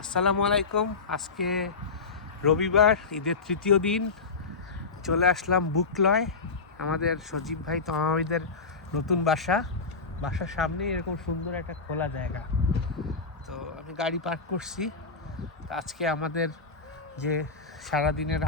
আসসালামু আলাইকুম। আজকে রবিবার, ঈদের তৃতীয় দিন। চলে আসলাম বুকলয়, আমাদের সজীব ভাই তমাবিদের নতুন বাসার সামনে এরকম সুন্দর একটা খোলা জায়গা। তো আমি গাড়ি পার্ক করছি। তো আজকে আমাদের যে সারাদিনের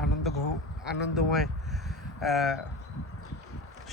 আনন্দময়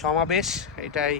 সমাবেশ, এটাই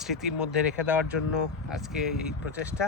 স্মৃতির মধ্যে রেখে দেওয়ার জন্য আজকে এই প্রচেষ্টা।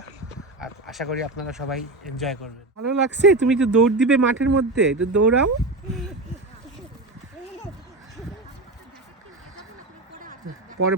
আর আশা করি আপনারা সবাই এনজয় করবেন। ভালো লাগছে? তুমি তো দৌড় দিবে মাঠের মধ্যে, তো দৌড়াও।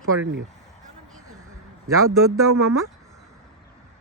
পরে নিও, যাও দৌড় দাও মামা,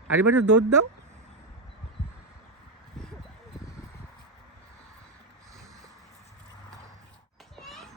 আরেকবার দৌড় দাও।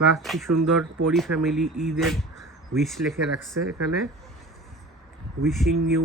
বাহ, কি সুন্দর। পরি ফ্যামিলি ঈদের উইশ লিখে রাখছে এখানে। Wishing you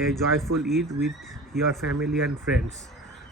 a joyful Eid with your family and friends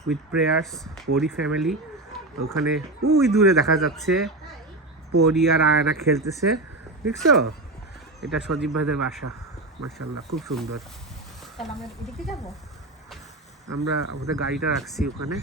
with prayers, পরি ফ্যামিলি। ওখানে ওই দূরে দেখা যাচ্ছে পরি আর আয়না খেলতেছে, দেখছো? এটা সজীব ভাইদের বাসা। মাশাআল্লাহ, খুব সুন্দর। আমরা আমাদের গাড়িটা রাখছি ওখানে।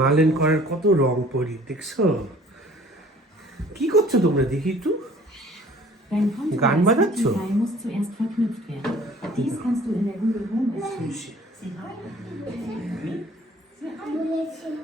মালেন করার কত রং পরি, দেখছো? কি করছো তোমরা, দেখি একটু। গান বাজাচ্ছ?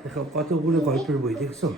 দেখো কতগুলো গল্পের বই, দেখছো?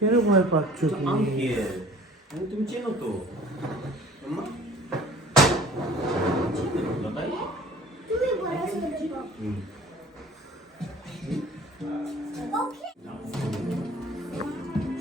কেন ভয় পাচ্ছ তুমি চেনো তো?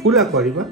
ফুলা করিবা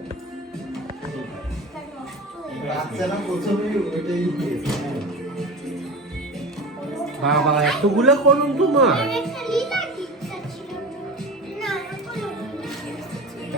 বাবা, এতগুলা কলম তোমার?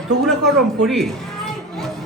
এতগুলা কলম পড়ি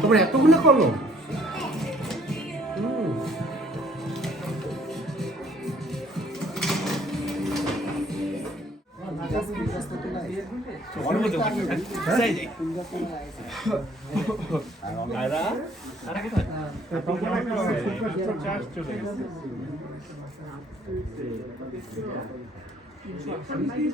তোমার? এতগুলা কলম?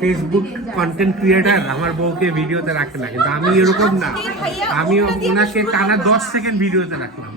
ফেসবুক কন্টেন্ট ক্রিয়েটার আমার বউকে ভিডিওতে রাখে না, কিন্তু আমি এরকম না। আমি ওনাকে টানা 10 সেকেন্ড ভিডিওতে রাখলাম।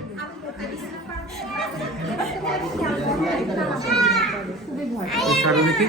দেখি।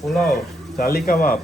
পোলাও, চালি কাবাব,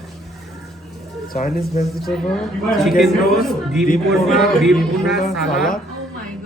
চাইনিজ ভেজিটেবল, চিকেন রোস্ট, ডিম কোরমা, ডিম ভুনা, সালাদ,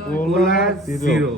কোলা জিরো।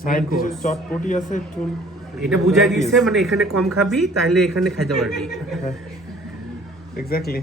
সাইড ডিশে চটপটি আছে একটু। এটা বুঝাই দিচ্ছে মানে এখানে কম খাবি, তাইলে এখানে খাইতে পারবি। এক্স্যাক্টলি।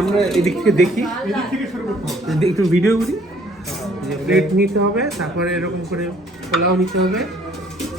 আমরা এদিক থেকে দেখি, একটু ভিডিও করি। প্লেট নিতে হবে, তারপরে এরকম করে পোলাও নিতে হবে।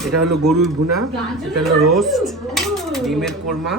এটা হলো গরুর ভুনা, এটা হলো রোস্ট, ডিমের কোরমা,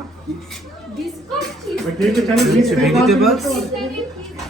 ভেজিটেবলস,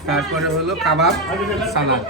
তারপরে হলো কাবাব, সালাদ।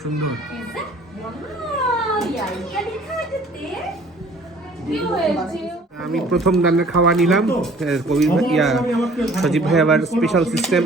সুন্দর। আমি প্রথম দানের খাওয়া নিলাম। সজীব ভাই আবার স্পেশাল সিস্টেম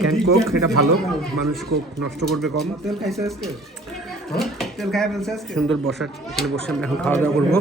ক্যান কোক, এটা ভালো, মানুষ কোক নষ্ট করবে কম। সুন্দর বসার, এখানে বসে আমরা এখন খাওয়া দাওয়া করবো।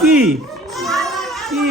কি কি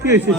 কি হয়েছে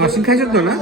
মাসিন খাইছ তো না?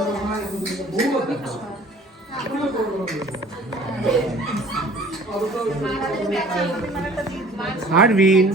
আরবিন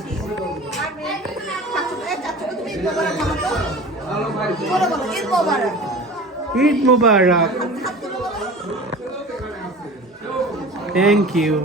ঈদ মোবারক। Thank you.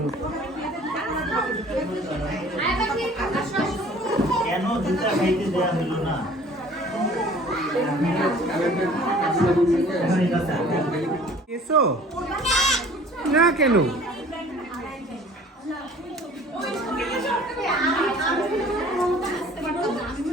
কেন জুতা খাইতে দেওয়া হলো না? এসো না কেন?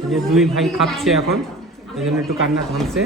যে দুই ভাই খাচ্ছে এখন, এই জন্য একটু কান্না থামছে।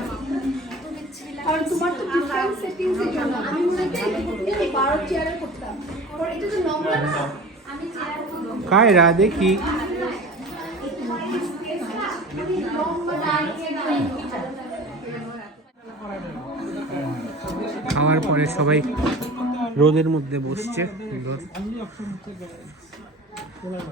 কায়রা দেখি খাওয়ার পরে সবাই রোদের মধ্যে বসছে। সুন্দর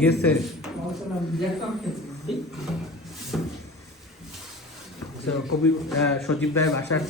গেছে। কবি সজীব ভাই বাসার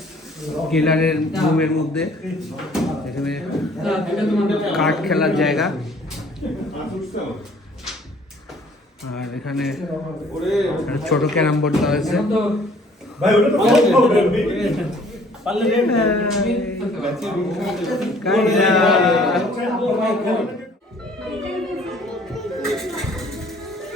কেলারের রুমের মধ্যে এখানে কার্ড খেলার জায়গা, আর এখানে ছোট ক্যারাম বোর্ড দেওয়া হয়েছে।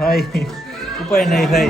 ভাই উপায় নাই ভাই।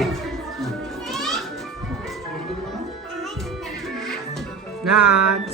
নাচ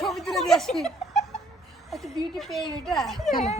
ছবি তুলে দিয়ে আসি। একটা বিউটি পেয়ে এটা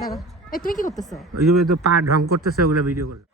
দেখো। এই তুমি কি করতেছো? ওই যে তো পা ঢং করতেছে, ওগুলো ভিডিও করো।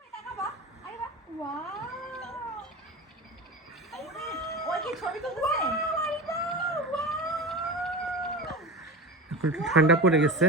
এখন একটু ঠান্ডা পড়ে গেছে,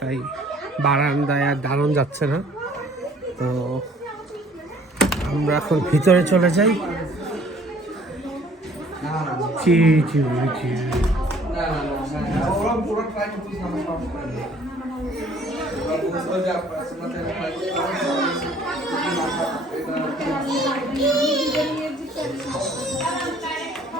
তাই বারান্দায় আর দাঁড়ানো যাচ্ছে না, তো আমরা এখন ভিতরে চলে যাই।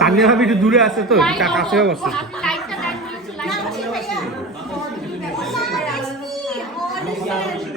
তানিয়া ভাবি একটু দূরে আছে, তো কাছে বসে।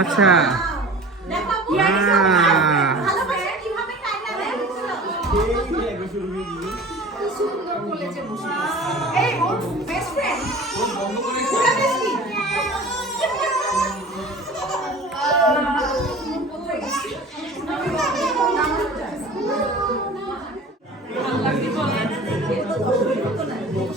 আচ্ছা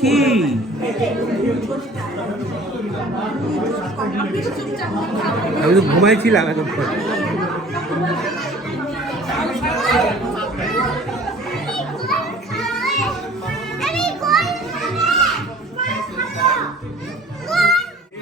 কি আমি তো ঘুমাইছিলাম এতক্ষণ।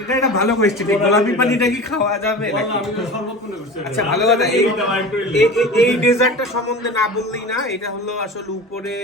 এটা একটা ভালো কোয়েশ্চেন, গোলাপি পানিটা কি খাওয়া যাবে? আচ্ছা ভালো কথা, এই ডেজার্টটা সম্বন্ধে না বললেই না। এটা হলো আসলে উপরে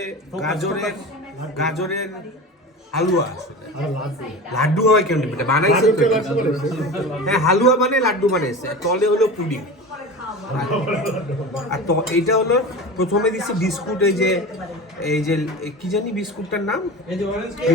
গাজরের হালুয়া, লাড্ডু হয় কেন বানাইছে? হ্যাঁ হালুয়া মানে লাড্ডু বানাইছে, তলে হলো পুডিং। আর তো এইটা হলো প্রথমে দিচ্ছে বিস্কুট, এই যে কি জানি বিস্কুটটার নাম,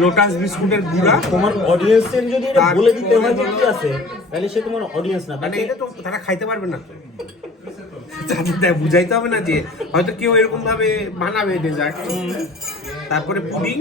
লোটাস বিস্কুটের গুঁড়া। তোমার অডিয়েন্সের যদি এটা বলে দিতে হয় যে কি আছে, তাহলে সে তোমার অডিয়েন্স না, মানে এটা তো তারা খাইতে পারবে না, তাদের বুঝাইতে হবে না যে হয়তো কেউ এরকম ভাবে বানাবে ডেজার্ট। তারপরে পুডিং,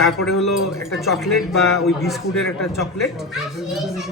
তারপরে হলো একটা চকলেট বা ওই বিস্কুটের একটা চকলেট,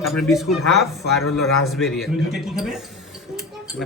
তারপরে বিস্কুট হাফ, আর হলো রাসবেরি।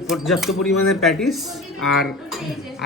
পর্যাপ্ত পরিমাণে প্যাটিস আর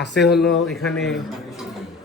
আছে হলো এখানে,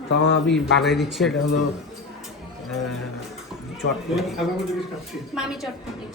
তাও আমি বানাই দিচ্ছি, এটা হলো চটপটি। মামি চটপটি।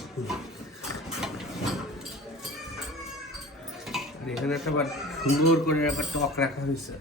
আর এখানে একটা আবার সুন্দর করে আবার টক রাখা হয়েছে।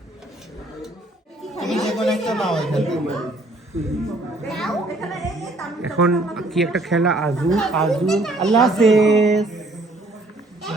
তুমি যে কোনো একটা নাও এখান থেকে। এখন কি একটা খেলা, আজু আজু। আল্লাহ হাফেজ।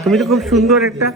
তুমি তো খুব সুন্দর একটা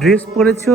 ড্রেস পরেছো।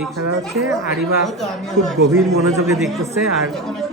এই খেলা হচ্ছে আরিবা খুব গভীর মনোযোগে দেখতেছে আর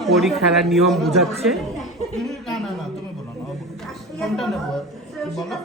পরি খেলার নিয়ম বুঝাচ্ছে। না তুমি বলো না, কোনটা নেব বলো,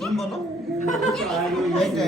তুমি বলো।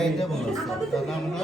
এইটা বলো, তাহলে আমরা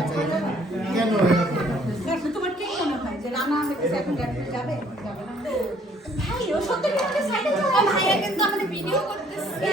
আচ্ছা কেন তোমার কি মনে হয় যে রানা হইতেছে এখন যাবে যাবে না? ভাই ও সত্যি করে সাইডে যাও। ভাইয়া কিন্তু আমাদের ভিডিও করতেছে।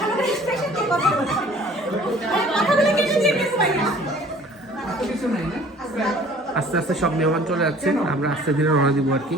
ভালো করে এক্সপ্রেশন দিয়ে কথা বলছে। কথাগুলো কিছু জিজ্ঞেস ভাইয়া। আস্তে আস্তে সব মেহমান চলে যাচ্ছে, আমরা আস্তে ধীরে রওনা দিব আর কি।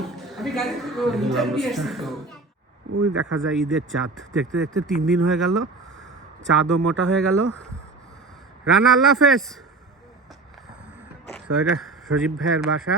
ওই দেখা যায় ঈদের চাঁদ, দেখতে দেখতে 3 দিন হয়ে গেল, চাঁদও মোটা হয়ে গেল। রানা আল্লাহ হাফেজ। তো এটা সজীব ভাইয়ের বাসা।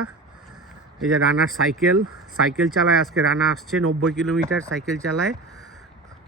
এই যে রানার সাইকেল চালায় আজকে। রানা আসছে 90 কিলোমিটার সাইকেল চালায়,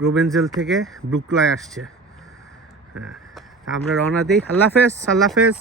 রোবেনজেল থেকে ব্রুকলায় আসছে। হ্যাঁ, আমরা রওনা দিই। আল্লাহ হাফেজ।